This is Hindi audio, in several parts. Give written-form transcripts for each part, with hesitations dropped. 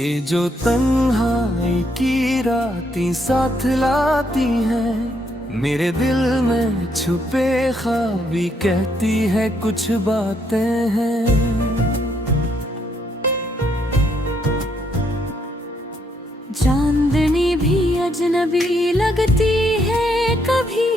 ये जो तन्हाई की रातें साथ लाती हैं, मेरे दिल में छुपे ख्वाबी कहती है कुछ बातें हैं। चांदनी भी अजनबी लगती है कभी,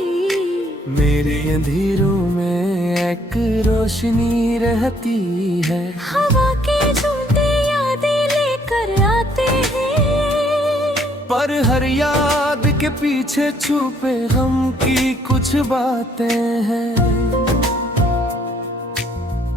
मेरे अंधेरों में एक रोशनी रहती है। हवा के झूठे यादें लेकर आते हैं, पर हर याद के पीछे छुपे गम की कुछ बातें हैं।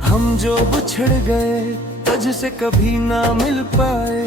हम जो बिछड़ गए तुझसे कभी ना मिल पाए,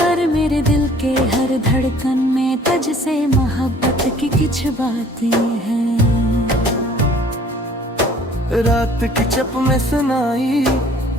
पर मेरे दिल के हर धड़कन में तुझसे मोहब्बत की कुछ बातें हैं। रात की चप में सुनाई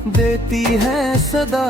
देती है सदा,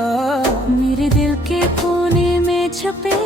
मेरे दिल के कोने में छुपे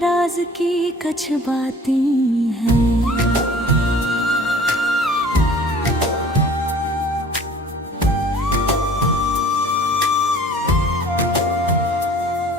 राज की कुछ बातें हैं।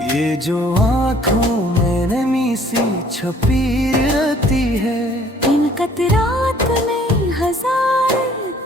ये जो आँखों में नमी सी छपी रहती है, इन कतरात में हजार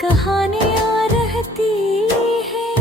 कहानियां रहती हैं।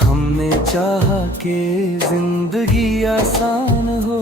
हमने चाहा कि जिंदगी आसान हो,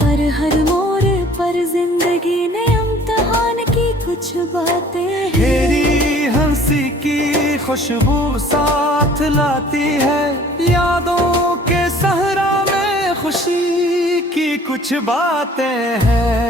पर हर मोड़ पर जिंदगी ने इम्तिहान की कुछ बातें हैं। तेरी हंसी की खुशबू साथ लाती है, यादों के सहरा में खुशी की कुछ बातें हैं।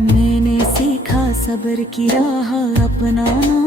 मैंने सीखा सब्र की राह अपनाना,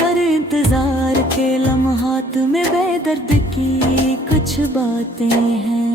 पर इंतजार के लम्हात में बेदर्द की कुछ बातें हैं।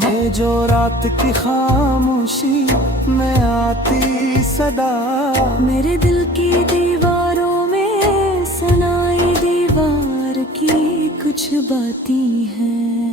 ये जो रात की खामोशी में आती सदा, मेरे दिल की दीवारों में सुनाई दीवार की कुछ बातें हैं।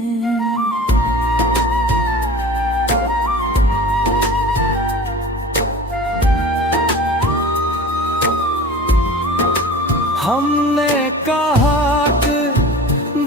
हमने कहा कि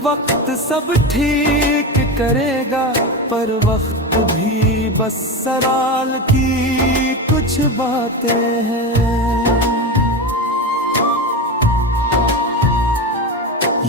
वक्त सब ठीक करेगा, पर वक्त भी बस सवाल की कुछ बातें हैं।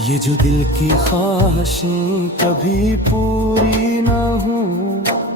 ये जो दिल की ख्वाहिशें कभी पूरी ना हो,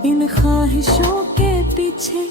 इन ख्वाहिशों के पीछे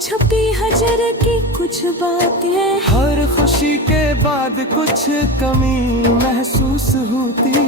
छुपी हजर की कुछ बातें। हर खुशी के बाद कुछ कमी महसूस होती,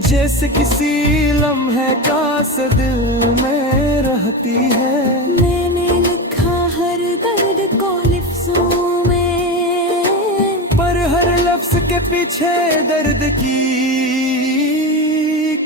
जैसे किसी लम्हे का सा दिल में रहती है। मैंने लिखा हर दर्द को लफ्जों में, पर हर लफ्ज के पीछे दर्द की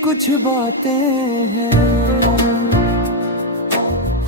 कुछ बातें हैं।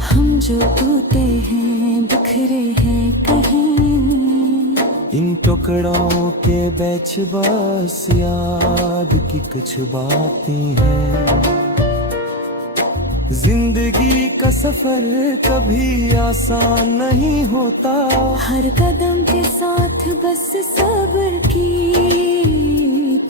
हम जो टूटे हैं बिखरे हैं कहीं, इन टुकड़ों के बीच बस याद की कुछ बातें हैं। जिंदगी का सफर कभी आसान नहीं होता, हर कदम के साथ बस सब्र की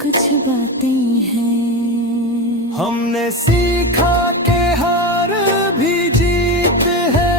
कुछ बातें हैं। हमने सीखा कि हार भी जीत है,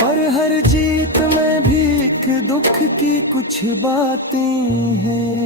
पर हर जीत में भी एक दुख की कुछ बातें हैं।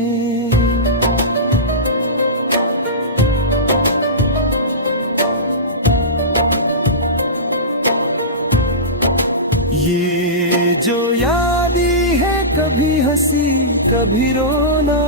ये जो यादें है कभी हंसी कभी रोना,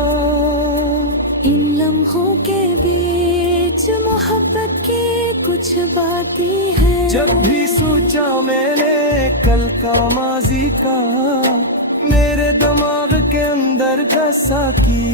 इन लम्हों के बीच मोहब्बत की कुछ बातें हैं। जब भी सोचा मैंने कल का माजी का, मेरे दिमाग के अंदर दसा की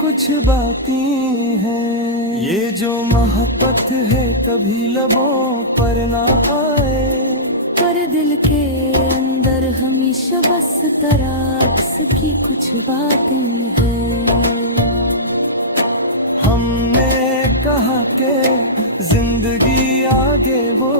कुछ बातें हैं। ये जो मोहब्बत है कभी लबों पर ना आए, पर दिल के अंदर हमेशा बस तराक्स की कुछ बातें हैं। हमने कहा के जिंदगी आगे वो,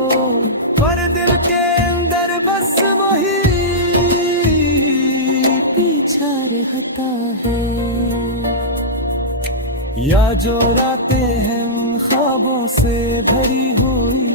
पर दिल के अंदर बस वही रहता है। या जो रातें हैं ख्वाबों से भरी हुई,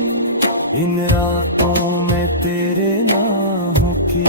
इन रातों में तेरे नाम की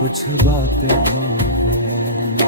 कुछ बातें हैं।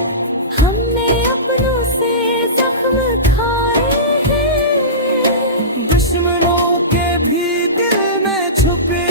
हमने अपनों से जख्म खाए हैं, दुश्मनों के भी दिल में छुपी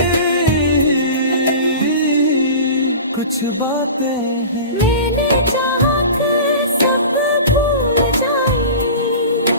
कुछ बातें हैं। मैंने चाहा कि सब भूल जाए,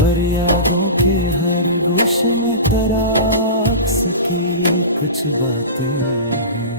पर यादों के हर गोशे में तराक्स की कुछ बातें हैं।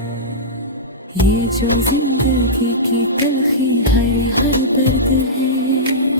ये जो जिंदगी की तलखी है हर दर्द है,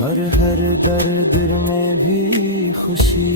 और हर दर्द में भी खुशी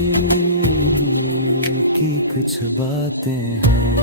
की कुछ बातें हैं।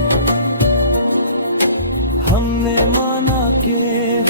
हमने माना कि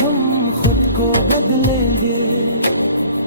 हम खुद को बदलेंगे,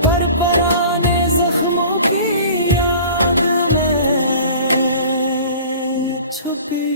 पर पुराने जख्मों की याद में छुपी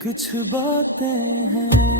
कुछ बातें हैं।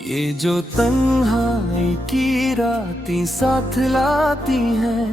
ये जो तन्हाई की रातें साथ लाती हैं,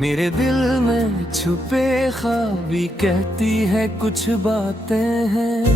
मेरे दिल में छुपे ख्वाबी कहती है कुछ बातें हैं।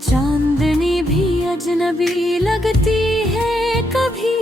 चांदनी भी अजनबी लगती है कभी,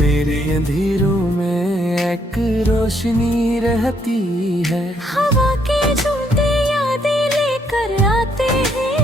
मेरे अंधेरों में एक रोशनी रहती है। हवा के झूठे यादें लेकर आते हैं,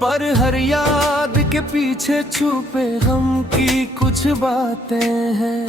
पर हर याद के पीछे छुपे गम की कुछ बातें हैं।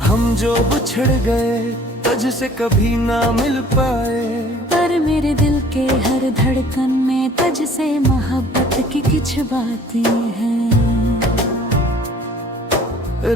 हम जो बिछड़ गए तुझसे कभी ना मिल पाए, पर मेरे दिल के हर धड़कन में तुझसे मोहब्बत की कुछ बातें हैं।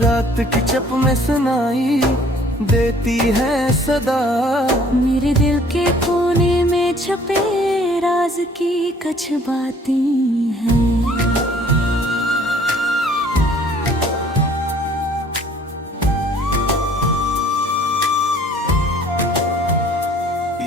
रात की चप में सुनाई देती है सदा, मेरे दिल के कोने में छुपे राज की कुछ बातें हैं।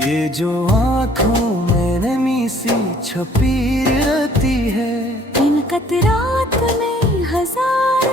ये जो आँखों में नमी सी छपी रहती है, इन कतरात में हजार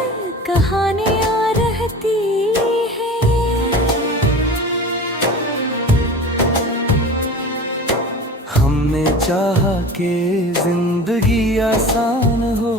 कहानियां रहती हैं। हमने चाहा कि जिंदगी आसान हो,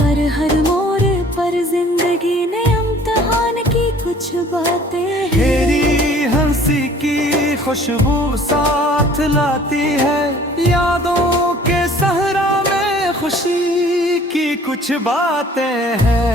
पर हर मोड़ पर जिंदगी ने इम्तिहान की कुछ बातें हैं। तेरी हंसी की खुशबू साथ लाती है, यादों के सहरा में खुशी की कुछ बातें हैं।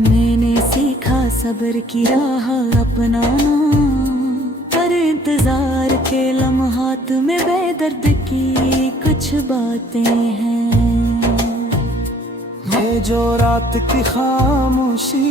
मैंने सीखा सब्र की राह अपनाना, पर इंतजार के लम्हात में बेदर्द की कुछ बातें हैं। ये जो रात की खामोशी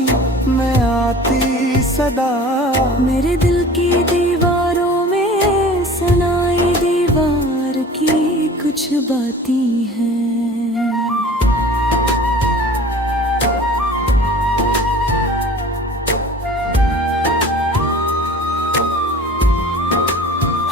में आती सदा, मेरे दिल की दीवारों में सुनाई दीवार की कुछ बातें हैं।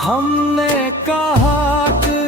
हमने कहा कि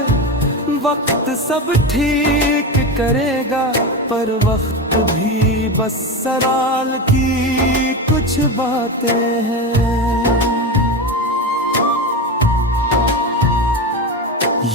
वक्त सब ठीक करेगा, पर वक्त भी बस सवाल की कुछ बातें हैं।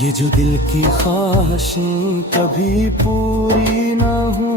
ये जो दिल की ख्वाहिशें कभी पूरी ना हो,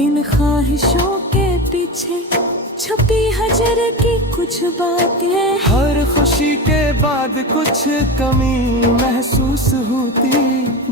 इन ख्वाहिशों के पीछे छुपी हजर की कुछ बातें, हर खुशी के बाद कुछ कमी महसूस होती,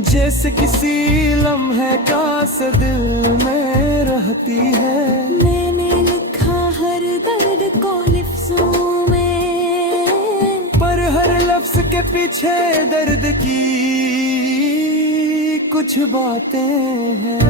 जैसे किसी लम्हे का सा दिल में रहती है। मैंने लिखा हर दर्द को लफ्जों में, पर हर लफ्ज के पीछे दर्द की कुछ बातें हैं।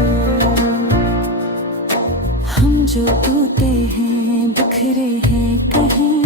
हम जो टूटे हैं बिखरे हैं कहीं,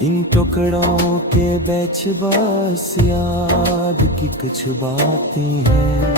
इन टुकड़ों के बीच बस याद की कुछ बातें हैं।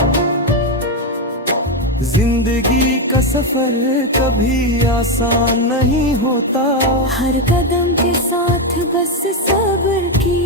जिंदगी का सफर कभी आसान नहीं होता, हर कदम के साथ बस सब्र की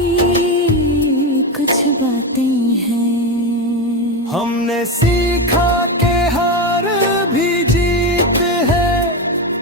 कुछ बातें हैं। हमने सीखा के हार भी जीत है,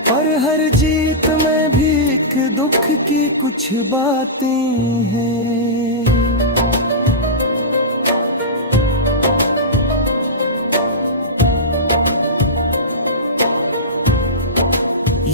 पर हर जीत में भी एक दुख की कुछ बातें हैं।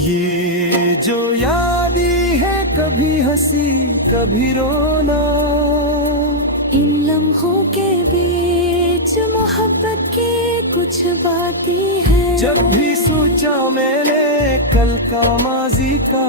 ये जो यादें है कभी हंसी कभी रोना, इन लम्हों के बीच मोहब्बत की कुछ बातें हैं। जब भी सोचा मैंने कल का माजी का,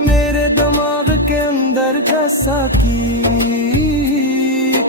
मेरे दिमाग के अंदर जैसा की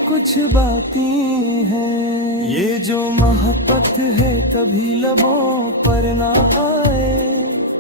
कुछ बातें हैं। ये जो मोहब्बत है कभी लबों पर ना आए,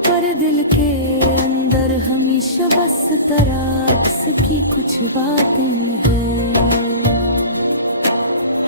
पर दिल के अंदर हमेशा बस तराक्स की कुछ बातें हैं।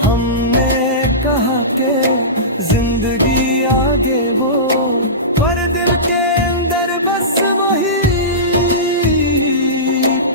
हमने कहा के जिंदगी आगे वो, पर दिल के अंदर बस वही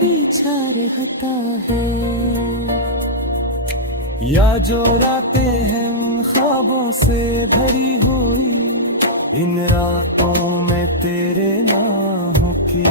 पीछा रहता है। या जो रातें हैं ख्वाबों से भरी हुई, इन रातों में तेरे नाम की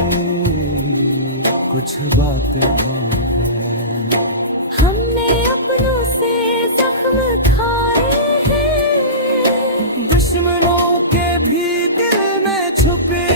कुछ बातें हैं। हमने अपनों से जख्म खाए हैं, दुश्मनों के भी दिल में छुपे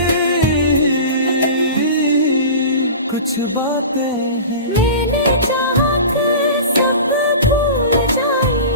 कुछ बातें हैं। मैंने चाहा कि सब भूल जाए,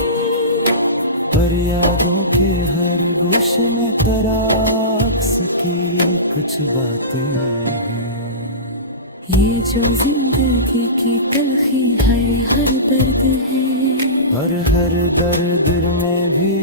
पर यादों के हर गोशे में तराक्स की कुछ बातें हैं। ये जो जिंदगी की तलखी है हर दर्द है, और हर दर्द में भी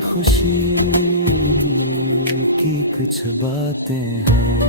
खुशी की कुछ बातें हैं।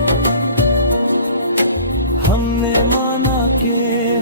हमने माना कि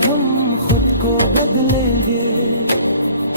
हम खुद को बदलेंगे,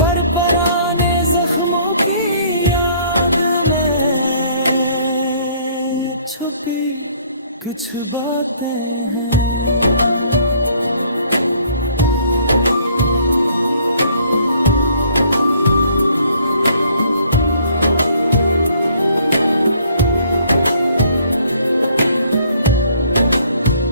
पर पुराने जख्मों की याद में छुपी कुछ बातें हैं।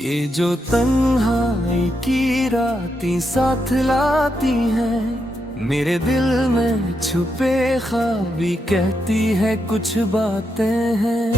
ये जो तन्हाई की रातें साथ लाती हैं, मेरे दिल में छुपे ख्वाबी कहती है कुछ बातें हैं।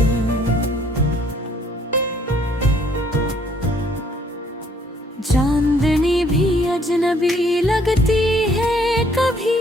चांदनी भी अजनबी लगती है कभी,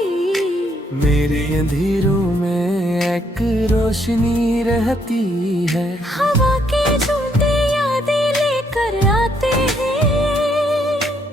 मेरे अंधेरों में एक रोशनी रहती है। हवा के झूठे यादें लेकर आते हैं,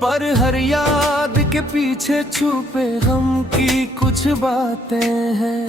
पर हर याद के पीछे छुपे गम की कुछ बातें हैं।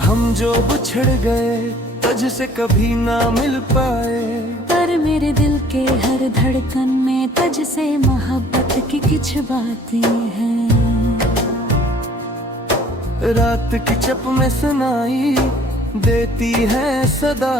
हम जो बिछड़ गए तुझसे कभी ना मिल पाए, पर मेरे दिल के हर धड़कन में तुझसे मोहब्बत की कुछ बातें हैं। रात की चप में सुनाई देती है सदा,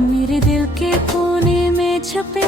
मेरे दिल के कोने में छुपे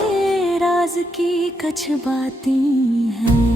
राज की कुछ बातें हैं।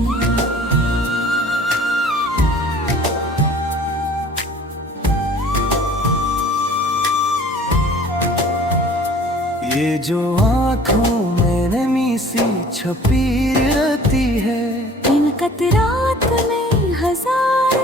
ये जो आँखों में नमी सी छपी रहती है, इन कतरात में हजार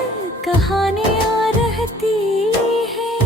कहानियां रहती हैं।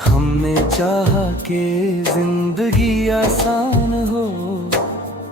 हमने चाहा कि जिंदगी आसान हो,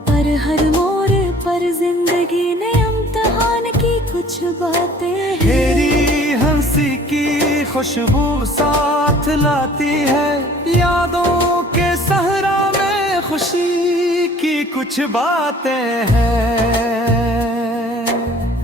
पर हर मोड़ पर जिंदगी ने इम्तिहान की कुछ बातें हैं। तेरी हंसी की खुशबू साथ लाती है, यादों के सहरा में खुशी की कुछ बातें हैं।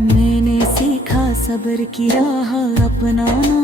मैंने सीखा सब्र की राह अपनाना,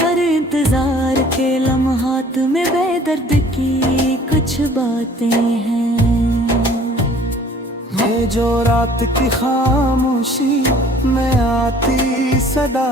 पर इंतजार के लम्हात में बेदर्द की कुछ बातें हैं। ये जो रात की खामोशी में आती सदा,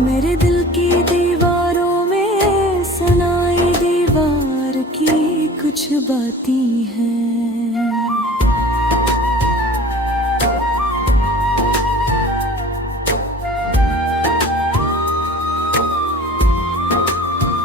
मेरे दिल की दीवारों में सुनाई दीवार की कुछ बातें हैं।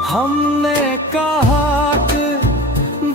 हमने कहा कि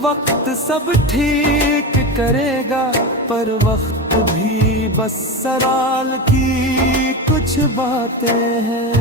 वक्त सब ठीक करेगा, पर वक्त भी बस सवाल की कुछ बातें हैं।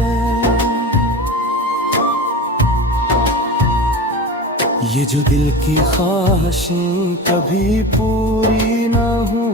ये जो दिल की ख्वाहिशें कभी पूरी ना हो,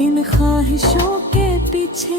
इन ख्वाहिशों के पीछे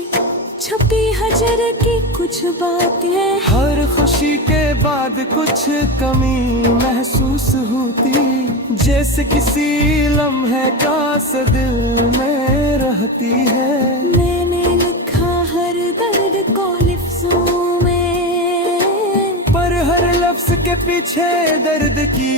छुपी हजर की कुछ बातें। हर खुशी के बाद कुछ कमी महसूस होती, जैसे किसी लम्हे का सा दिल में रहती है। मैंने लिखा हर दर्द को लफ्जों में, पर हर लफ्ज के पीछे दर्द की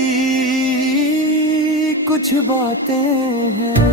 कुछ बातें हैं।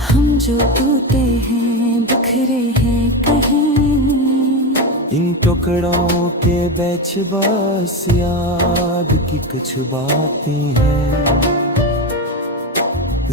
हम जो टूटे हैं बिखरे हैं कहीं, इन टुकड़ों के बीच बस याद की कुछ बातें हैं।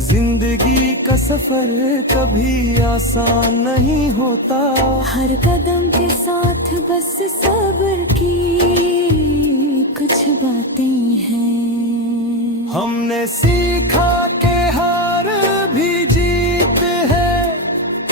जिंदगी का सफर कभी आसान नहीं होता, हर कदम के साथ बस सब्र की कुछ बातें हैं। हमने सीखा कि हार भी जीत है,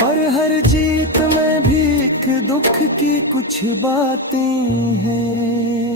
पर हर जीत में भी एक दुख की कुछ बातें हैं।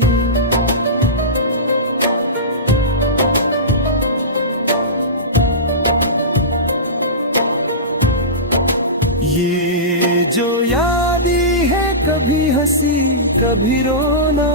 ये जो यादें है कभी हंसी कभी रोना,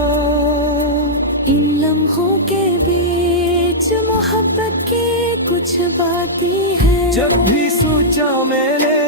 इन लम्हों के बीच मोहब्बत की कुछ बातें हैं। जब भी सोचा मैंने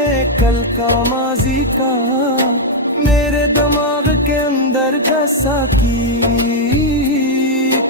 कल का माजी का, मेरे दिमाग के अंदर जैसा की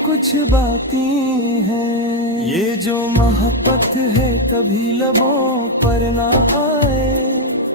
कुछ बातें हैं। ये जो मोहब्बत है कभी लबों पर ना आए,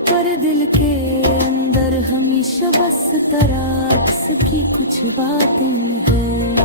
पर दिल के अंदर हमेशा बस तराक्स की कुछ बातें हैं।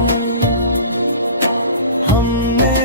हमने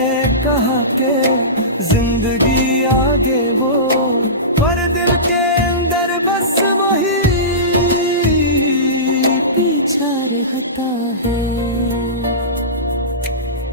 कहा कि जिंदगी आगे वो, पर दिल के अंदर बस वही पीछा रहता है।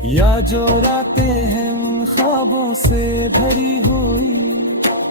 या जो रातें हैं ख्वाबों से भरी हुई,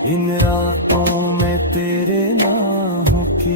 इन रातों में तेरे नाम की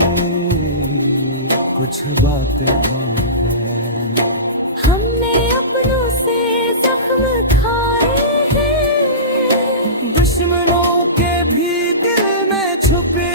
कुछ बातें हैं। हमने अपनों से जख्म खाए हैं, दुश्मनों के भी दिल में छुपे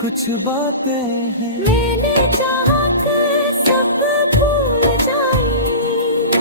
कुछ बातें हैं। मैंने चाहा कि सब भूल जाए,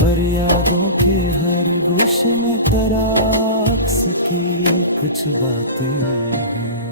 पर यादों के हर गोशे में तराक्स की कुछ बातें हैं।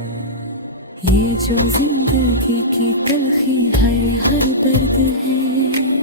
ये जो जिंदगी की तलखी है हर दर्द है,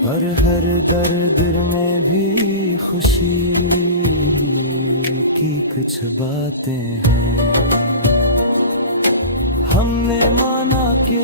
पर हर दर्द में भी खुशी की कुछ बातें हैं। हमने माना कि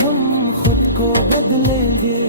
हम खुद बदलेंगे,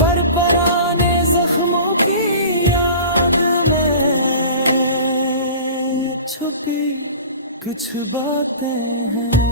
पर पुराने जख्मों की याद में छुपी कुछ बातें हैं।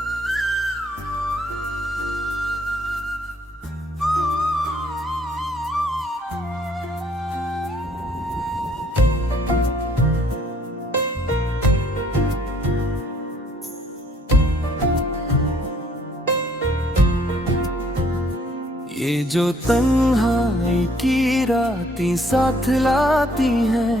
ये जो तन्हाई की रातें साथ लाती हैं,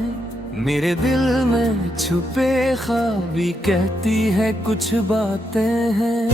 मेरे दिल में छुपे ख्वाबी कहती है कुछ बातें हैं।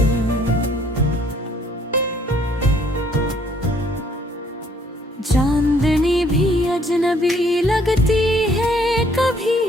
चांदनी भी अजनबी लगती है कभी,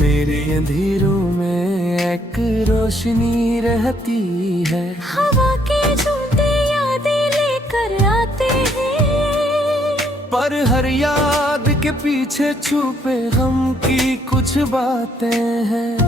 मेरे अंधेरों में एक रोशनी रहती है। हवा के झूठे यादें लेकर आते हैं, पर हर याद के पीछे छुपे गम की कुछ बातें हैं।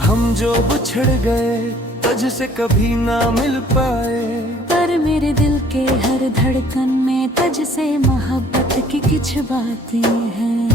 हम जो बिछड़ गए तुझसे कभी ना मिल पाए, पर मेरे दिल के हर धड़कन में तुझसे मोहब्बत की कुछ बातें हैं।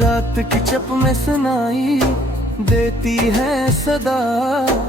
रात की चप में सुनाई देती है सदा,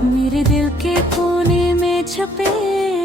मेरे दिल के कोने में छुपे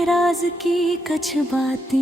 राज की कुछ बातें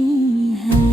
हैं।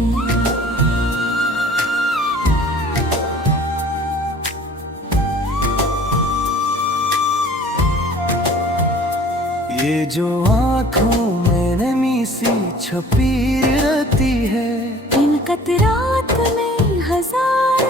ये जो आँखों में नमी सी छपी रहती है, इन कतरात में हजार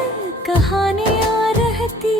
कहानियां रहती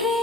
हैं।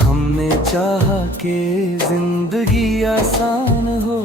हमने चाहा कि जिंदगी आसान हो,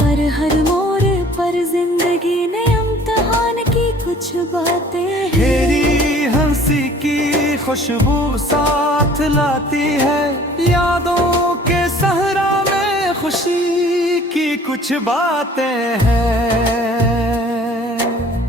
पर हर मोड़ पर जिंदगी ने इम्तिहान की कुछ बातें हैं। तेरी हंसी की खुशबू साथ लाती है, यादों के सहरा में खुशी की कुछ बातें हैं।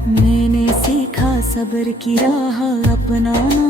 मैंने सीखा सब्र की राह अपनाना,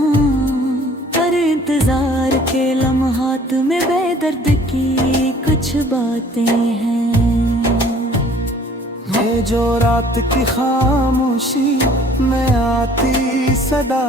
पर इंतजार के लम्हात में बेदर्द की कुछ बातें हैं। ये जो रात की खामोशी में आती सदा,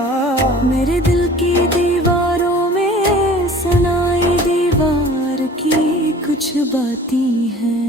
मेरे दिल की दीवारों में सुनाई दीवार की कुछ बातें हैं।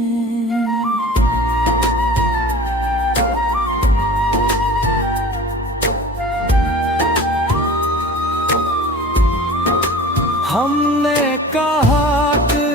हमने कहा कि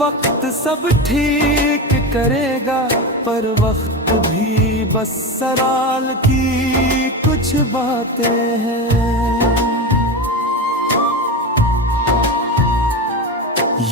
वक्त सब ठीक करेगा, पर वक्त भी बस सवाल की कुछ बातें हैं।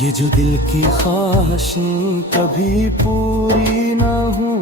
ये जो दिल की ख्वाहिशें कभी पूरी ना हो,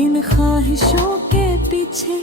इन ख्वाहिशों के पीछे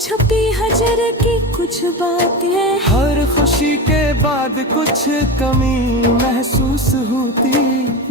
छुपी हजर की कुछ बातें। हर खुशी के बाद कुछ कमी महसूस होती,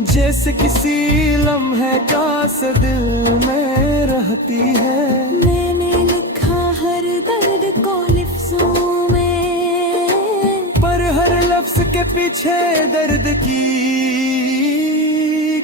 जैसे किसी लम्हे का सा दिल में रहती है। मैंने लिखा हर दर्द को लफ्जों में, पर हर लफ्ज के पीछे दर्द की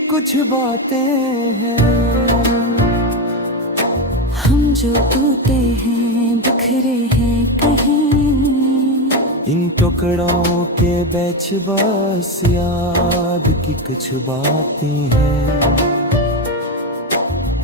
कुछ बातें हैं। हम जो टूटे हैं बिखरे हैं कहीं, इन टुकड़ों के बीच बस याद की कुछ बातें हैं।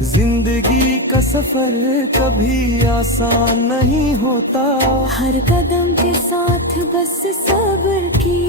जिंदगी का सफर कभी आसान नहीं होता, हर कदम के साथ बस सब्र की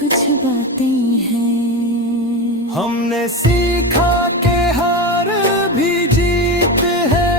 कुछ बातें हैं। हमने सीखा कि हार भी जीत है,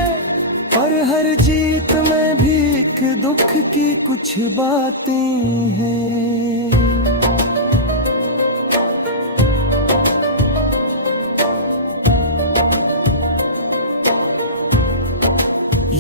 पर हर जीत में भी एक दुख की कुछ बातें हैं।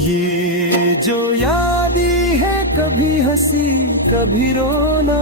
ये जो यादें है कभी हंसी कभी रोना,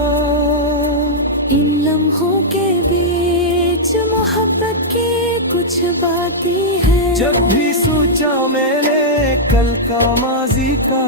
इन लम्हों के बीच मोहब्बत की कुछ बातें हैं। जब भी सोचा मैंने कल का माजी का,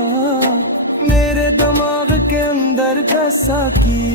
मेरे दिमाग के अंदर दसा की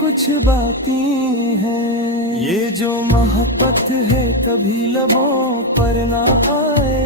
कुछ बातें हैं। ये जो मोहब्बत है कभी लबों पर ना आए,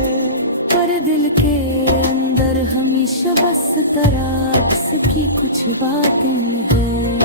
पर दिल के अंदर हमेशा बस तराक्स की कुछ बातें हैं।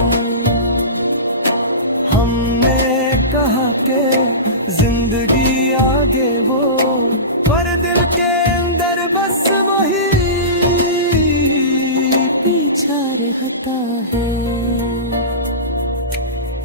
हमने कहा के जिंदगी आगे वो, पर दिल के अंदर बस वही पीछा रहता है।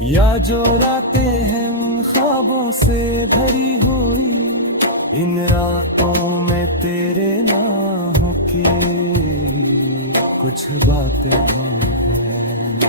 या जो रातें हैं उन ख्वाबों से भरी हुई, इन रातों में तेरे नाम की कुछ बातें हैं।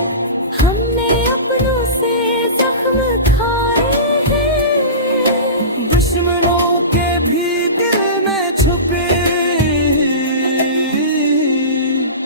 हमने अपनों से जख्म खाए हैं, दुश्मनों के भी दिल में छुपे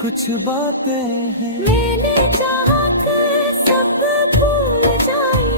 कुछ बातें हैं। मैंने चाहा कि सब भूल जाए,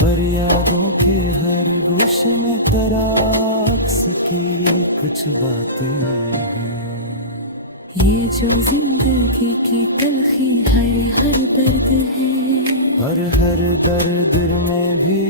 पर यादों के हर गोशे में तराक्स की कुछ बातें हैं। ये जो जिंदगी की तलखी है हर दर्द है, पर हर दर्द में भी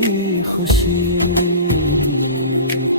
खुशी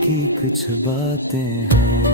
की कुछ बातें हैं।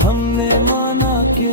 हमने माना कि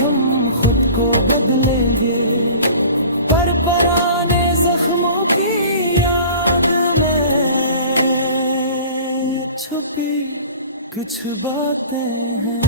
हम खुद को बदलेंगे, पर पुराने जख्मों की याद में छुपी कुछ बातें हैं।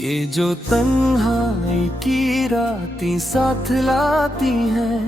ये जो तन्हाई की रातें साथ लाती हैं,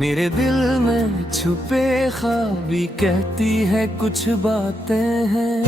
मेरे दिल में छुपे ख्वाबी कहती है कुछ बातें हैं।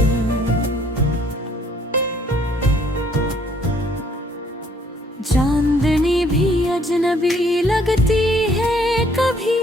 चांदनी भी अजनबी लगती है कभी,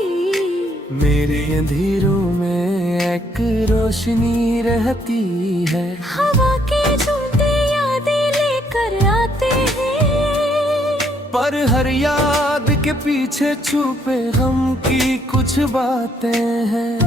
मेरे अंधेरों में एक रोशनी रहती है। हवा के झूठे यादें लेकर आते हैं, पर हर याद के पीछे छुपे गम की कुछ बातें हैं।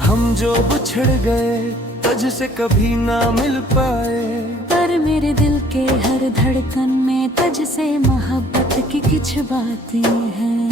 हम जो बिछड़ गए तुझसे कभी ना मिल पाए, पर मेरे दिल के हर धड़कन में तुझसे मोहब्बत की कुछ बातें हैं।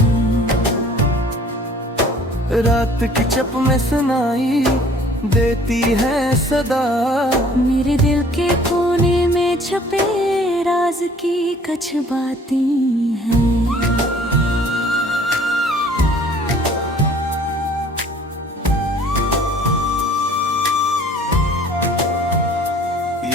रात की चप में सुनाई देती है सदा, मेरे दिल के कोने में छुपे राज की कुछ बातें हैं।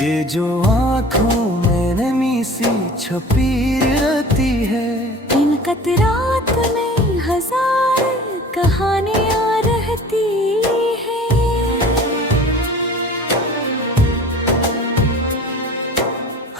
ये जो आँखों में नमी सी छपी रहती है, इन कतरात में हजार कहानियां रहती हैं।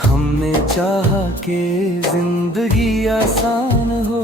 हमने चाहा कि जिंदगी आसान हो,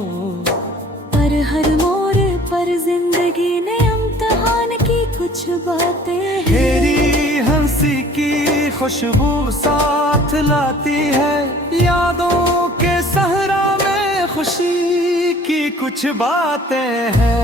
पर हर मोड़ पर जिंदगी ने इम्तिहान की कुछ बातें हैं। तेरी हंसी की खुशबू साथ लाती है, यादों के सहरा में खुशी की कुछ बातें हैं।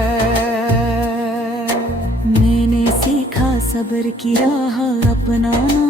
मैंने सीखा सब्र की राह अपनाना,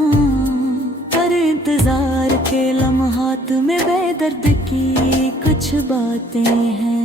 पर इंतजार के लम्हात में बेदर्द की कुछ बातें हैं।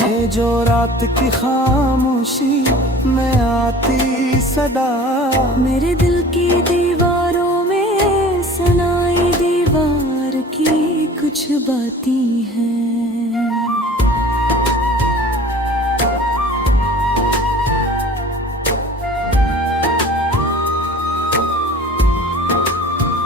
ये जो रात की खामोशी में आती सदा, मेरे दिल की दीवारों में कुछ बातें हैं।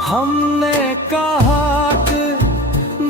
हमने कहा कि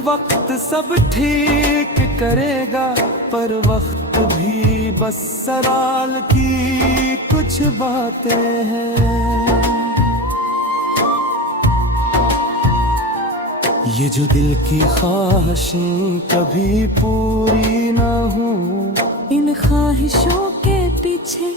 वक्त सब ठीक करेगा, पर वक्त भी बस सराल की कुछ बातें हैं। ये जो दिल की ख्वाहिशें कभी पूरी ना हो, इन ख्वाहिशों के पीछे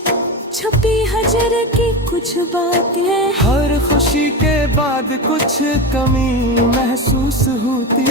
छुपी हजर की कुछ बातें। हर खुशी के बाद कुछ कमी महसूस होती,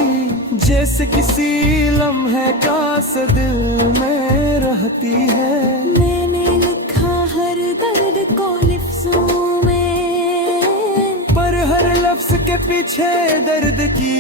जैसे किसी लम्हे का सा दिल में रहती है। मैंने लिखा हर दर्द को लफ्जों में, पर हर लफ्ज के पीछे दर्द की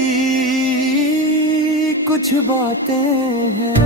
कुछ बातें हैं।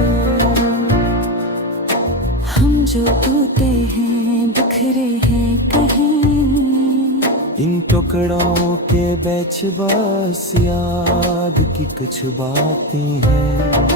हम जो टूटे हैं बिखरे हैं कहीं, इन टुकड़ों के बीच बस याद की कुछ बातें हैं।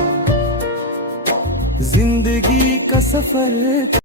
जिंदगी का सफर